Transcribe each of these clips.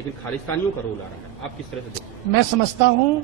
लेकिन खालिस्तानियों का रोल आ रहा है, आप किस तरह से देखते हैं? मैं समझता हूं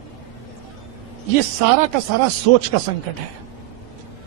ये सारा का सारा सोच का संकट है।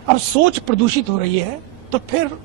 अब सोच प्रदूषित हो रही है तो फिर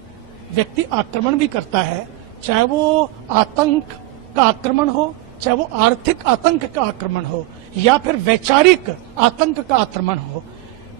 व्यक्ति आक्रमण भी करता है, चाहे वो आतंक का आक्रमण हो, चाहे वो आर्थिक आतंक का आक्रमण हो, या फिर वैचारिक आतंक का आक्रमण हो।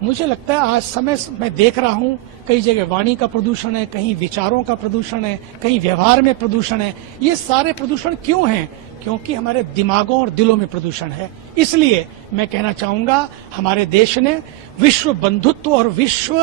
मुझे लगता है आज समय मैं देख रहा हूं कई जगह वाणी का प्रदूषण है, कहीं विचारों का प्रदूषण है, कहीं व्यवहार में प्रदूषण है। ये सारे प्रदूषण क्यों हैं? क्योंकि हमारे दिमागों और दिलों में प्रदूषण है। इसलिए मैं कहना चाहूंगा हमारे देश ने विश्व बंधुत्व और विश्व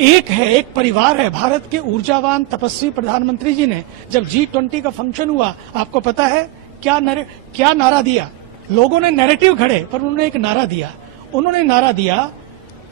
एक है, एक परिवार है। भारत के ऊर्जावान तपस्वी प्रधानमंत्री जी ने जब G20 का फंक्शन हुआ, आपको पता है क्या नारा दिया? लोगों ने नैरेटिव घड़े, पर उन्होंने एक नारा दिया। उन्होंने नारा दिया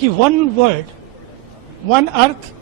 कि one world, one earth,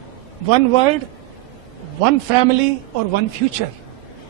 one world, one family और वन फ्यूचर।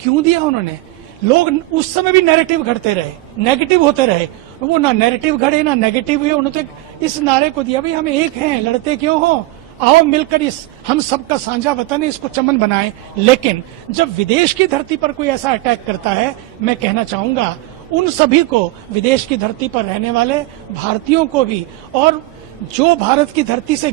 क्यों दिया उन्होंने? लोग उस समय भी नैरेटिव घड़ते रहे, नेगेटिव होते रहे। वो ना नैरेटिव घड़े ना नेगेटिव हुए, उन्होंने इस नारे को दिया, भाई हम एक हैं, लड़ते क्यों हो, आओ मिलकर इस हम सबका साझा वतन है, इसको चमन बनाएं। लेकिन जब विदेश की धरती पर कोई ऐसा अटैक करता है, मैं कहना चाहूंगा उन सभी को, विदेश की धरती पर रहने वाले भारतीयों को भी, और जो भारत की धरती से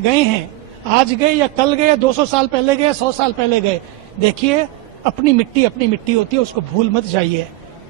गए हैं, आज गए या कल गए, 200 साल पहले गए, 100 साल पहले गए, देखिए अपनी मिट्टी होती है, उसको भूल मत जाइए।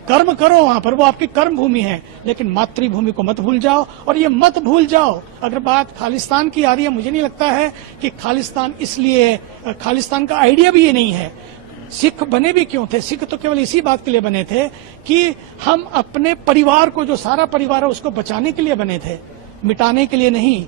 कर्म करो वहां पर, वो आपकी कर्म भूमि है, लेकिन मातृभूमि को मत भूल जाओ। और ये मत भूल जाओ, अगर बात खालिस्तान की आ रही है, मुझे नहीं लगता है कि खालिस्तान, इसलिए खालिस्तान का आइडिया भी ये नहीं है। सिख बने भी क्यों थे? सिख तो केवल इसी बात के लिए बने थे कि हम अपने परिवार को, जो सारा परिवार है, उसको बचाने के लिए बने थे, मिटाने के लिए नहीं।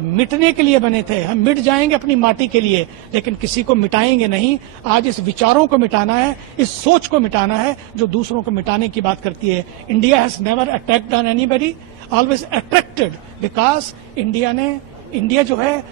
मिटने के लिए बने थे। हम मिट जाएंगे अपनी माटी के लिए, लेकिन किसी को मिटाएंगे नहीं। आज इस विचारों को मिटाना है, इस सोच को मिटाना है जो दूसरों को मिटाने की बात करती है। India has never attacked on anybody, always attracted, because India जो है,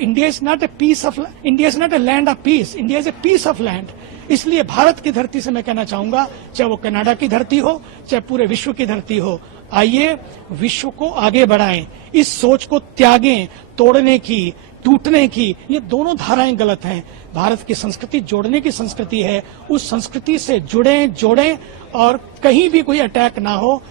India is not a land of peace, India is a piece of land. इसलिए भारत की धरती से मैं कहना चाहूंगा, चाहे वो कनाडा की धरती हो, चाहे पूरे विश्व की धरती हो, आइए विश्व को आगे बढ़ाएं, इस सोच को त्यागें। तोड़ने की, टूटने की, ये दोनों धाराएं गलत हैं। भारत की संस्कृति जोड़ने की संस्कृति है, उस संस्कृति से जोड़ें और कहीं भी कोई अटैक ना हो,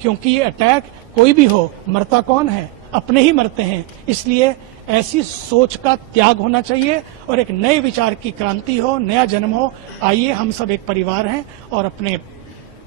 क्योंकि ये अटैक कोई भी हो, मरता कौन है? अपने ही मरते हैं। इसलिए ऐसी सोच का त्याग होना चाहिए और एक नए विचार की क्रांति हो, नया जन्म हो। आइए हम सब एक परिवार हैं और अपने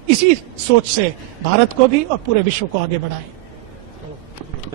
इसी सोच से भारत को भी और पूरे विश्व को आगे बढ़ाएं।